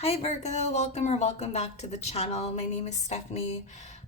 Hi Virgo, welcome back to the channel. My name is Stephanie.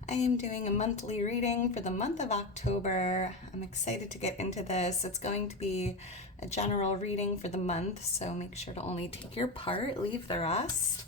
I am doing a monthly reading for the month of October. I'm excited to get into this. It's going to be a general reading for the month, so make sure to only take your part, leave the rest.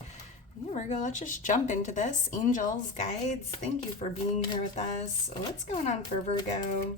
Yeah, Virgo, let's just jump into this. Angels, guides, thank you for being here with us. What's going on for Virgo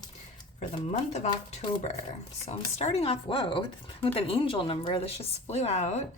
for the month of October? So I'm starting off, with an angel number. This just flew out.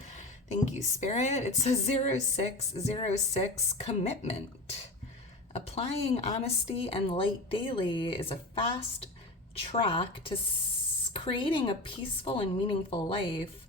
Thank you, Spirit. It says 0606, commitment. Applying honesty and light daily is a fast track to creating a peaceful and meaningful life.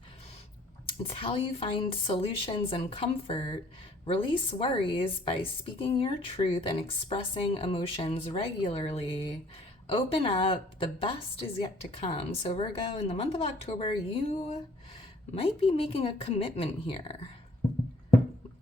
It's how you find solutions and comfort. Release worries by speaking your truth and expressing emotions regularly. Open up. The best is yet to come. So Virgo, in the month of October, you might be making a commitment here.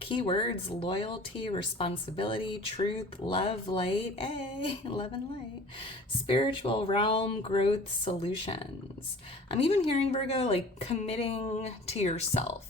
Keywords: loyalty, responsibility, truth, love, light, love and light, spiritual realm, growth, solutions. I'm even hearing, Virgo, like committing to yourself.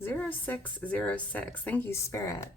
0606. Thank you, Spirit.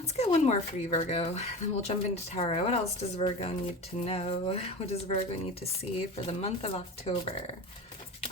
Let's get one more for you, Virgo, then we'll jump into tarot. What else does Virgo need to know? What does Virgo need to see for the month of October?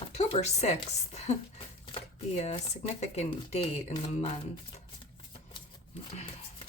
October 6th could be a significant date in the month.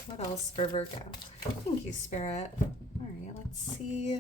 What else for Virgo? Thank you, Spirit. All right, let's see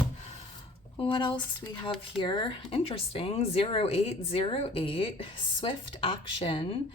what else we have here. Interesting. 0808, swift action.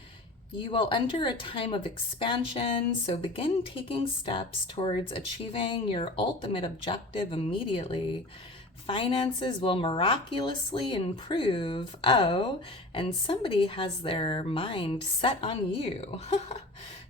You will enter a time of expansion, so begin taking steps towards achieving your ultimate objective immediately. Finances will miraculously improve. Oh, and somebody has their mind set on you.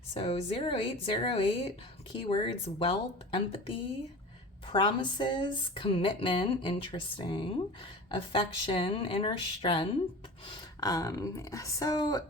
So 0808, keywords: wealth, empathy, promises, commitment, interesting, affection, inner strength. So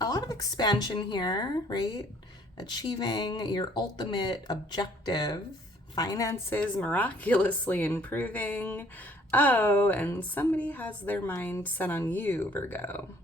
a lot of expansion here, right? Achieving your ultimate objective. Finances miraculously improving. Oh, and somebody has their mind set on you, Virgo.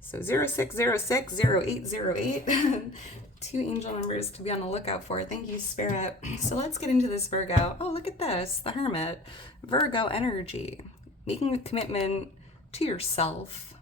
So 0606, 0808. Two angel numbers to be on the lookout for. Thank you, Spirit. So let's get into this, Virgo. Oh, look at this. The Hermit. Virgo energy. Making a commitment to yourself.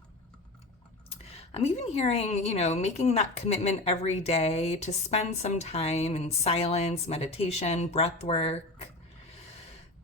I'm even hearing, making that commitment every day to spend some time in silence, meditation, breath work.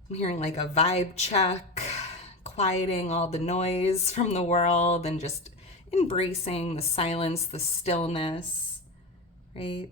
I'm hearing like a vibe check, quieting all the noise from the world and just embracing the silence, the stillness, right?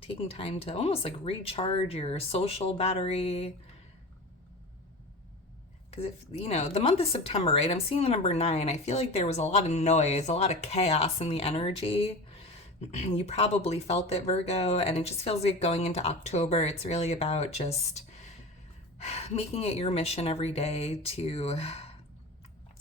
Taking time to almost like recharge your social battery. Because the month of September, right, I'm seeing the number 9. I feel like there was a lot of noise, a lot of chaos in the energy. You probably felt it, Virgo, and it just feels like going into October, it's really about just making it your mission every day to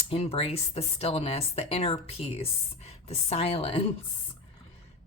embrace the stillness, the inner peace, the silence,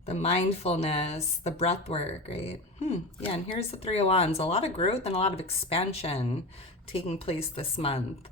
the mindfulness, the breath work, right? Yeah, and here's the 3 of Wands. A lot of growth and a lot of expansion taking place this month.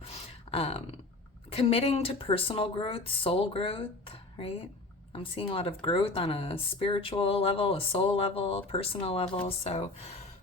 Committing to personal growth, soul growth, right? I'm seeing a lot of growth on a spiritual level, a soul level, personal level. So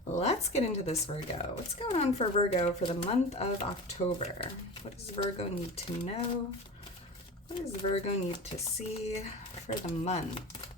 let's get into this, Virgo. What's going on for Virgo for the month of October? What does Virgo need to know? What does Virgo need to see for the month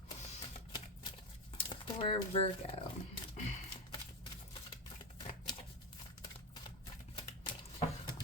for Virgo?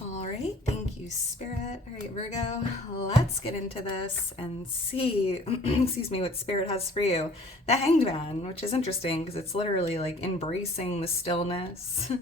All right, thank you, Spirit. All right, Virgo, let's get into this and see, excuse me, what Spirit has for you. The Hanged Man, which is interesting because it's literally like embracing the stillness,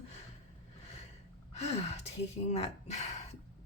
taking that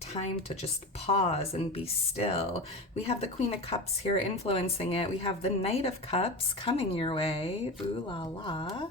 time to just pause and be still. We have the Queen of Cups here influencing it. We have the Knight of Cups coming your way. Ooh la la.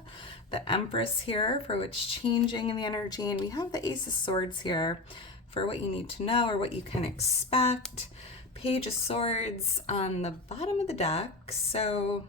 The Empress here for what's changing in the energy, and we have the Ace of Swords here for what you need to know or what you can expect. Page of Swords on the bottom of the deck. So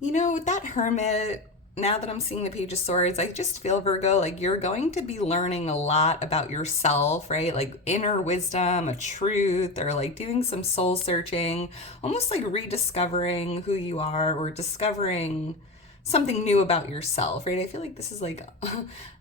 with that Hermit now that I'm seeing the Page of Swords, I just feel, Virgo, like you're going to be learning a lot about yourself, right? Like inner wisdom, a truth, or like doing some soul searching, almost like rediscovering who you are or discovering something new about yourself, right? I feel like this is like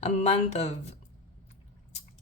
a month of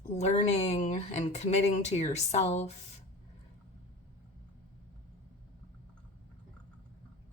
learning and committing to yourself.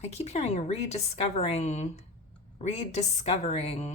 I keep hearing rediscovering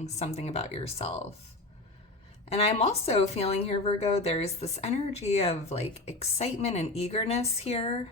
something about yourself. And I'm also feeling here, Virgo, there's this energy of like excitement and eagerness here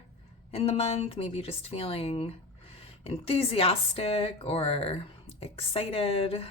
in the month, maybe just feeling enthusiastic or excited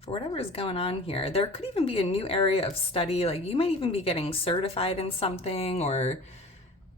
for whatever is going on here. There could even be a new area of study, like you might even be getting certified in something or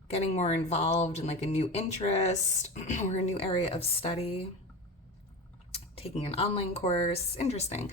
getting more involved in like a new interest or a new area of study, taking an online course. Interesting.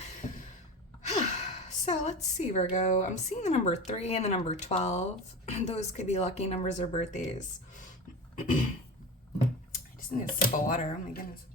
So let's see, Virgo. I'm seeing the number 3 and the number 12. Those could be lucky numbers or birthdays. I just need a sip of water. Oh my goodness.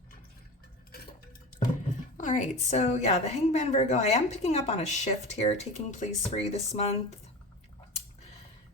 All right, so yeah, the Hangman, Virgo, I am picking up on a shift here taking place for you this month.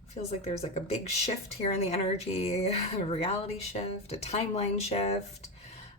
Feels like there's like a big shift here in the energy, a reality shift, a timeline shift.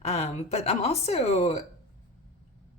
But I'm also,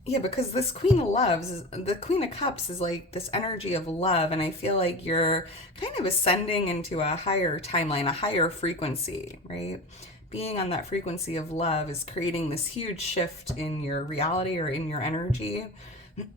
yeah, because this Queen of Loves, the Queen of Cups is like this energy of love. And I feel like you're kind of ascending into a higher timeline, a higher frequency, right? Being on that frequency of love is creating this huge shift in your reality or in your energy.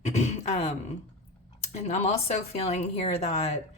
And I'm also feeling here that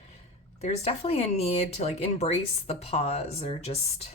there's definitely a need to like embrace the pause or just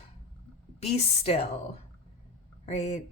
be still, right?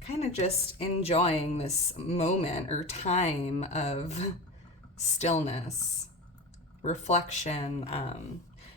Kind of just enjoying this moment or time of stillness, reflection,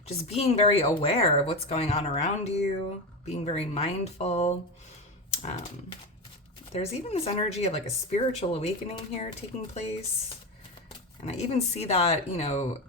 just being very aware of what's going on around you, being very mindful. There's even this energy of like a spiritual awakening here taking place. And I even see that, you know,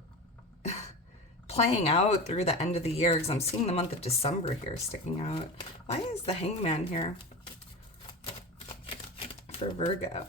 playing out through the end of the year, because I'm seeing the month of December here sticking out. Why is the Hangman here for Virgo?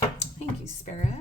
Thank you, Spirit.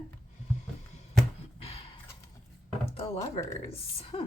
The Lovers. I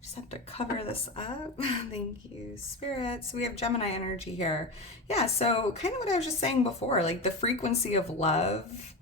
just have to cover this up. Thank you, Spirit. So we have Gemini energy here. Yeah, so kind of what I was just saying before, like the frequency of love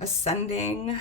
ascending,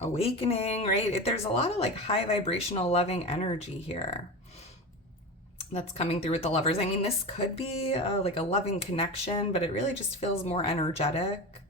awakening, right? There's a lot of like high vibrational loving energy here that's coming through with the Lovers. I mean, this could be like a loving connection, but it really just feels more energetic.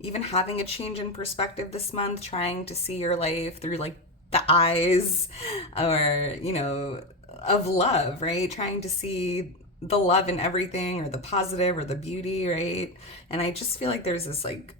Even having a change in perspective this month, trying to see your life through like the eyes or, you know, of love, right? Trying to see the love in everything or the positive or the beauty, right? And I just feel like there's this like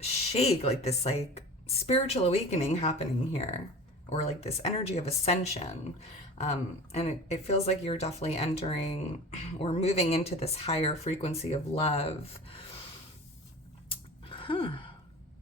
shake, like this like spiritual awakening happening here, or like this energy of ascension. And it feels like you're definitely entering or moving into this higher frequency of love.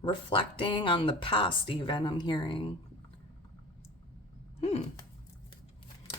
Reflecting on the past even, I'm hearing.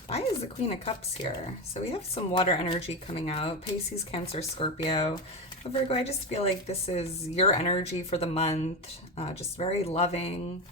Why is the Queen of Cups here? So we have some water energy coming out. Pisces, Cancer, Scorpio. But Virgo, I just feel like this is your energy for the month. Just very loving,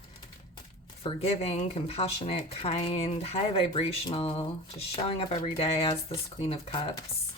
forgiving, compassionate, kind, high vibrational. Just showing up every day as this Queen of Cups.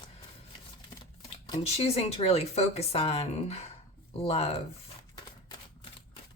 And choosing to really focus on love.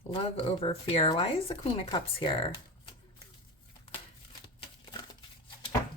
Love over fear. Why is the Queen of Cups here?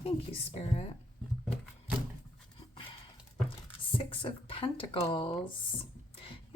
Thank you, Spirit. Six of Pentacles.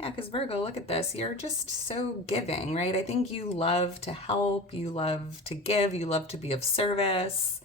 Yeah, because Virgo, look at this. You're just so giving, right? I think you love to help. You love to give. You love to be of service.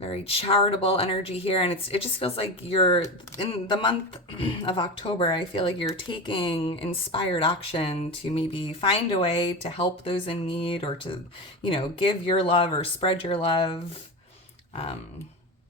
Very charitable energy here. And it just feels like you're, in the month of October, I feel like you're taking inspired action to maybe find a way to help those in need or to, you know, give your love or spread your love.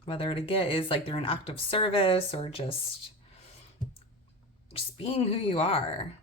Whether to get is like through an act of service or just being who you are.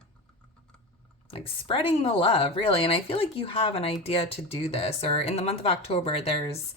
like spreading the love, really. And I feel like you have an idea to do this, or in the month of October, there's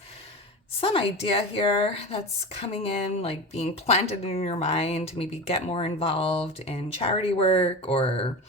some idea here that's coming in, like being planted in your mind to maybe get more involved in charity work or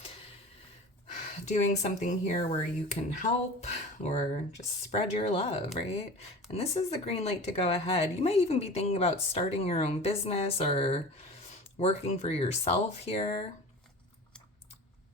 doing something here where you can help or just spread your love, right? And this is the green light to go ahead. You might even be thinking about starting your own business or working for yourself here.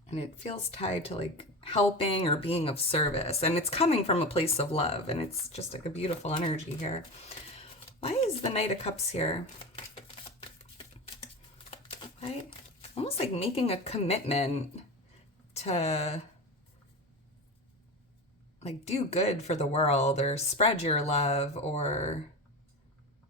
And it feels tied to like helping or being of service. And it's coming from a place of love. And it's just like a beautiful energy here. Why is the Knight of Cups here? Right? Almost like making a commitment to like do good for the world or spread your love or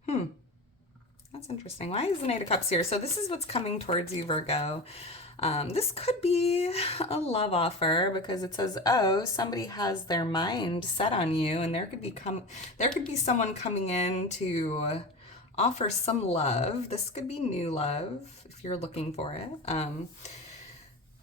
that's interesting. Why is the Knight of Cups here? So this is what's coming towards you, Virgo. This could be a love offer because it says, oh, somebody has their mind set on you, and there could be someone coming in to offer some love. This could be new love if you're looking for it.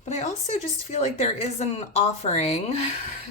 But I also just feel like there is an offering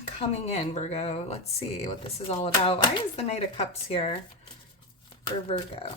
coming in, Virgo. Let's see what this is all about. Why is the Knight of Cups here for Virgo?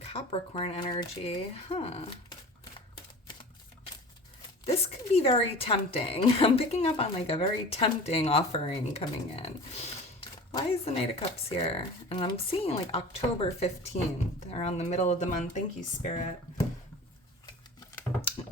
Capricorn energy, This could be very tempting. I'm picking up on like a very tempting offering coming in. Why is the Knight of Cups here? And I'm seeing like October 15th, around the middle of the month. Thank you, Spirit.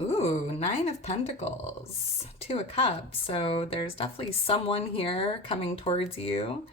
Ooh, Nine of Pentacles, Two of Cups. So there's definitely someone here coming towards you.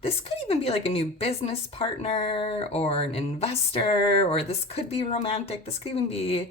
This could even be like a new business partner or an investor, or this could be romantic. This could even be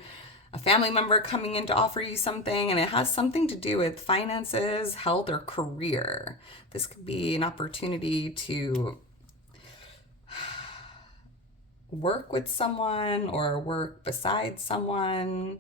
a family member coming in to offer you something, and it has something to do with finances, health, or career. This could be an opportunity to work with someone or work beside someone,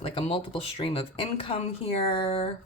like a multiple stream of income here.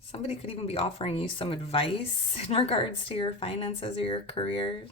Somebody could even be offering you some advice in regards to your finances or your career.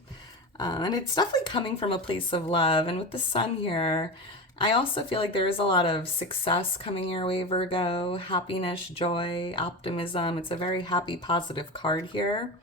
And it's definitely coming from a place of love. And with the Sun here, I also feel like there is a lot of success coming your way, Virgo. Happiness, joy, optimism. It's a very happy, positive card here.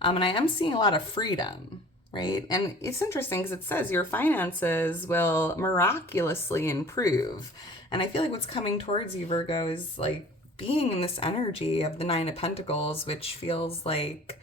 And I am seeing a lot of freedom, right? And it's interesting because it says your finances will miraculously improve. And I feel like what's coming towards you, Virgo, is like being in this energy of the Nine of Pentacles, which feels like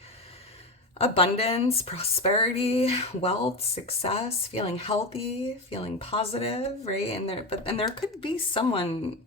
abundance, prosperity, wealth, success, feeling healthy, feeling positive, right? And there could be someone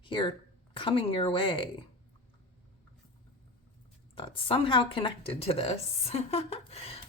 here coming your way that's somehow connected to this.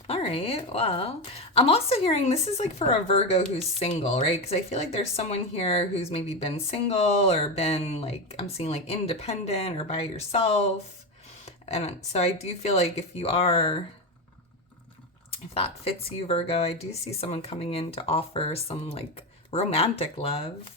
All right, well, I'm also hearing this is like for a Virgo who's single, right? Because I feel like there's someone here who's maybe been single or been like, I'm seeing like independent or by yourself. And so I do feel like if that fits you, Virgo, I do see someone coming in to offer some like romantic love.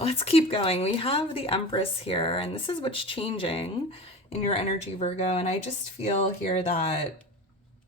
Let's keep going. We have the Empress here, and this is what's changing in your energy, Virgo. And I just feel here that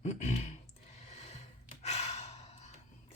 this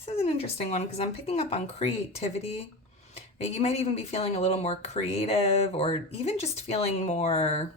is an interesting one because I'm picking up on creativity. You might even be feeling a little more creative or even just feeling more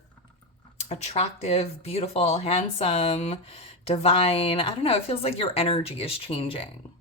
attractive, beautiful, handsome, divine. I don't know. It feels like your energy is changing.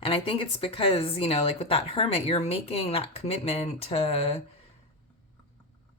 And I think it's because, like with that Hermit, you're making that commitment to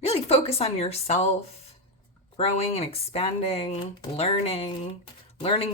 really focus on yourself, growing and expanding, learning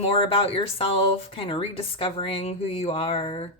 more about yourself, kind of rediscovering who you are,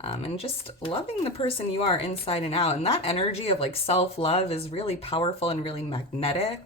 and just loving the person you are inside and out. And that energy of like self-love is really powerful and really magnetic.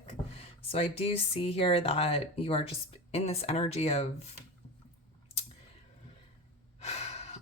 So I do see here that you are just in this energy of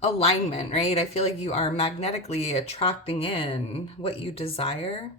alignment, right? I feel like you are magnetically attracting in what you desire.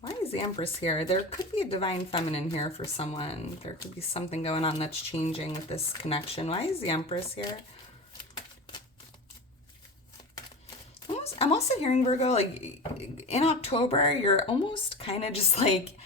Why is the Empress here? There could be a divine feminine here for someone. There could be something going on that's changing with this connection. Why is the Empress here? I'm also hearing, Virgo, like in October, you're almost kind of just like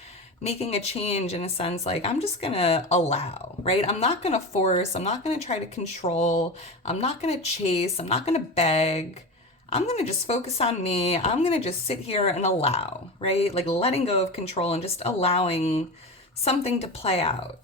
making a change in a sense, like I'm just gonna allow, right? I'm not gonna force, I'm not gonna try to control, I'm not gonna chase, I'm not gonna beg. I'm gonna just focus on me. I'm gonna just sit here and allow, right? Like letting go of control and just allowing something to play out.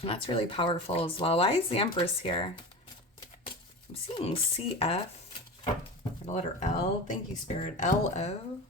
And that's really powerful as well. Why is the Empress here? I'm seeing CF, the letter L. Thank you, Spirit. LO.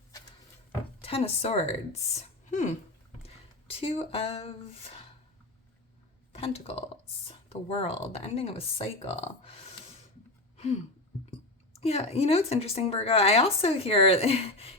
Ten of Swords. Two of Pentacles. The World. The ending of a cycle. Yeah, you know, it's interesting, Virgo. I also hear,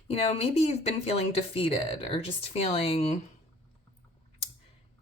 you know, maybe you've been feeling defeated or just feeling,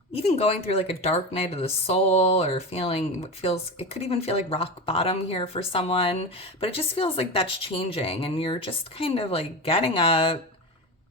even going through like a dark night of the soul, or feeling what feels, it could even feel like rock bottom here for someone, but it just feels like that's changing and you're just kind of like getting up,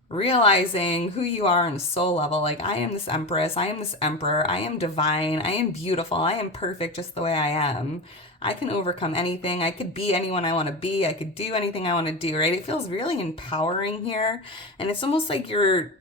realizing who you are on a soul level. Like, I am this Empress, I am this Emperor, I am divine, I am beautiful, I am perfect just the way I am. I can overcome anything. I could be anyone I want to be. I could do anything I want to do, right? It feels really empowering here. And it's almost like you're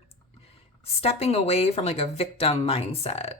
stepping away from like a victim mindset,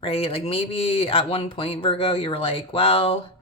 right? Like maybe at one point, Virgo, you were like, well,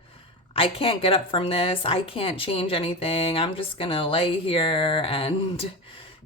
I can't get up from this. I can't change anything. I'm just going to lay here and,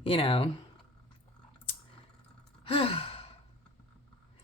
you know, not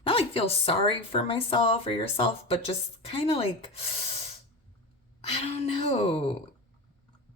like feel sorry for myself or yourself, but just kind of like, I don't know.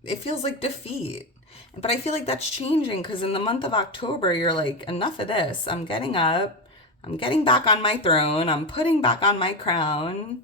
It feels like defeat. But I feel like that's changing because in the month of October, you're like, enough of this. I'm getting up. I'm getting back on my throne. I'm putting back on my crown.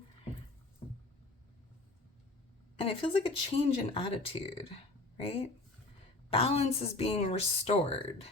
And it feels like a change in attitude, right? Balance is being restored.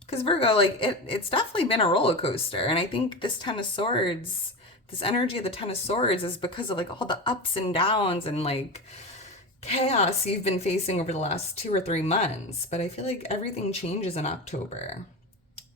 Because Virgo, like, it's definitely been a roller coaster. And I think this Ten of Swords, this energy of the Ten of Swords is because of like all the ups and downs and like chaos you've been facing over the last 2 or 3 months. But I feel like everything changes in October.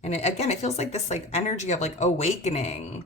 And again, it feels like this like energy of like awakening,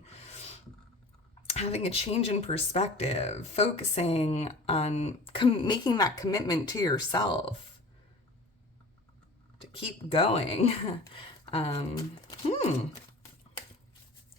having a change in perspective, focusing on making that commitment to yourself to keep going.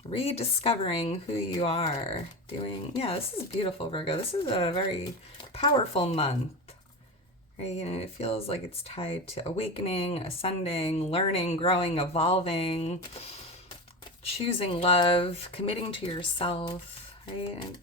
Rediscovering who you are. Yeah, this is beautiful, Virgo. This is a very powerful month, right? And it feels like it's tied to awakening, ascending, learning, growing, evolving, choosing love, committing to yourself, right? And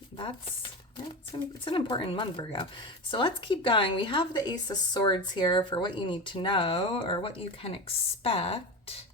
it's an important month, Virgo. So let's keep going. We have the Ace of Swords here for what you need to know or what you can expect.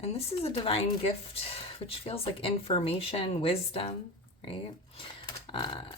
And this is a divine gift, which feels like information, wisdom, right?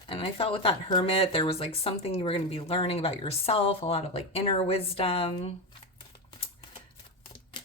And I felt with that Hermit, there was like something you were going to be learning about yourself, a lot of like inner wisdom.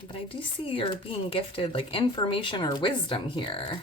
But I do see you're being gifted like information or wisdom here.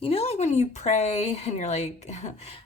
You know, like when you pray and you're like,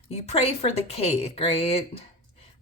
you pray for the cake, right?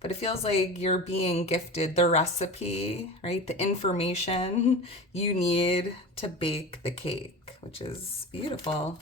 But it feels like you're being gifted the recipe, right? The information you need to bake the cake, which is beautiful.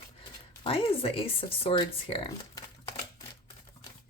Why is the Ace of Swords here?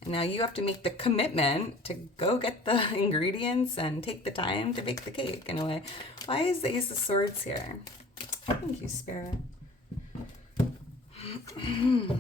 And now you have to make the commitment to go get the ingredients and take the time to bake the cake in a way. Why is the Ace of Swords here? Thank you, Spirit.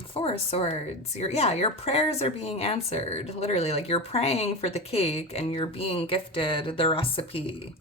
Four of Swords. Your prayers are being answered. Literally, like you're praying for the cake and you're being gifted the recipe,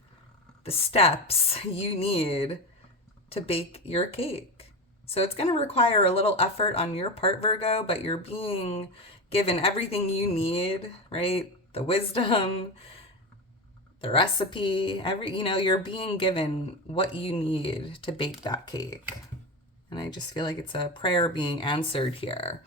the steps you need to bake your cake. So it's going to require a little effort on your part, Virgo, but you're being given everything you need, right? The wisdom, the recipe, you're being given what you need to bake that cake. And I just feel like it's a prayer being answered here.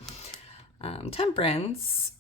Temperance.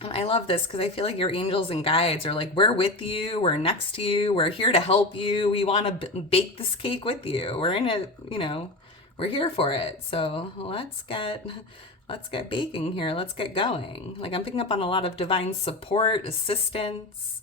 And I love this because I feel like your angels and guides are like, we're with you. We're next to you. We're here to help you. We want to bake this cake with you. We're in it, we're here for it. So let's get baking here. Let's get going. Like I'm picking up on a lot of divine support, assistance,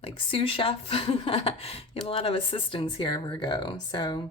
like sous chef. You have a lot of assistance here, Virgo. So,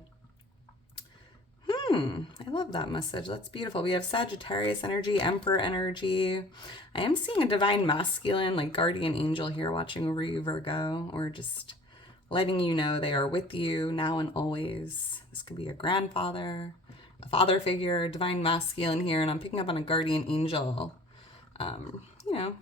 I love that message. That's beautiful. We have Sagittarius energy, Emperor energy. I am seeing a divine masculine, like guardian angel here watching over you, Virgo, or just letting you know they are with you now and always. This could be a grandfather, a father figure, divine masculine here, and I'm picking up on a guardian angel. You know,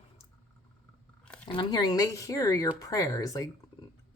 and I'm hearing they hear your prayers, like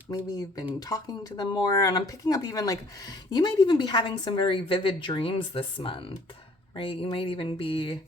maybe you've been talking to them more, and I'm picking up even like you might even be having some very vivid dreams this month, right? You might even be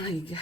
like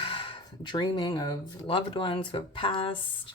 dreaming of loved ones who have passed.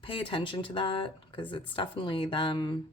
Pay attention to that because it's definitely them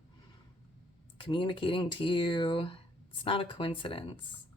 communicating to you. It's not a coincidence.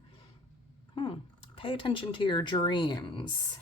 Pay attention to your dreams.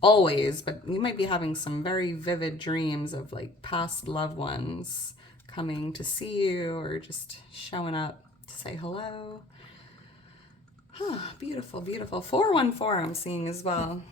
Always, but you might be having some very vivid dreams of like past loved ones coming to see you or just showing up to say hello. Beautiful, beautiful. 414 I'm seeing as well.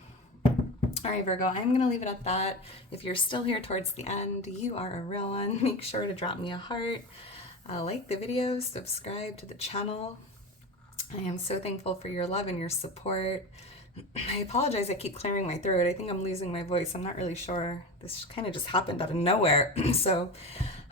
All right, Virgo, I'm going to leave it at that. If you're still here towards the end, you are a real one. Make sure to drop me a heart, like the video, subscribe to the channel. I am so thankful for your love and your support. I apologize, I keep clearing my throat. I think I'm losing my voice. I'm not really sure. This kind of just happened out of nowhere. So,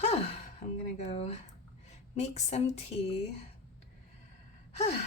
I'm gonna go make some tea.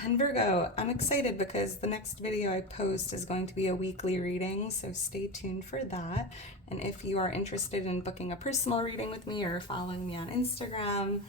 And Virgo, I'm excited because the next video I post is going to be a weekly reading, so stay tuned for that. And if you are interested in booking a personal reading with me or following me on Instagram,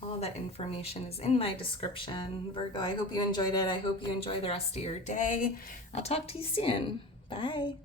all that information is in my description. Virgo, I hope you enjoyed it. I hope you enjoy the rest of your day. I'll talk to you soon. Bye.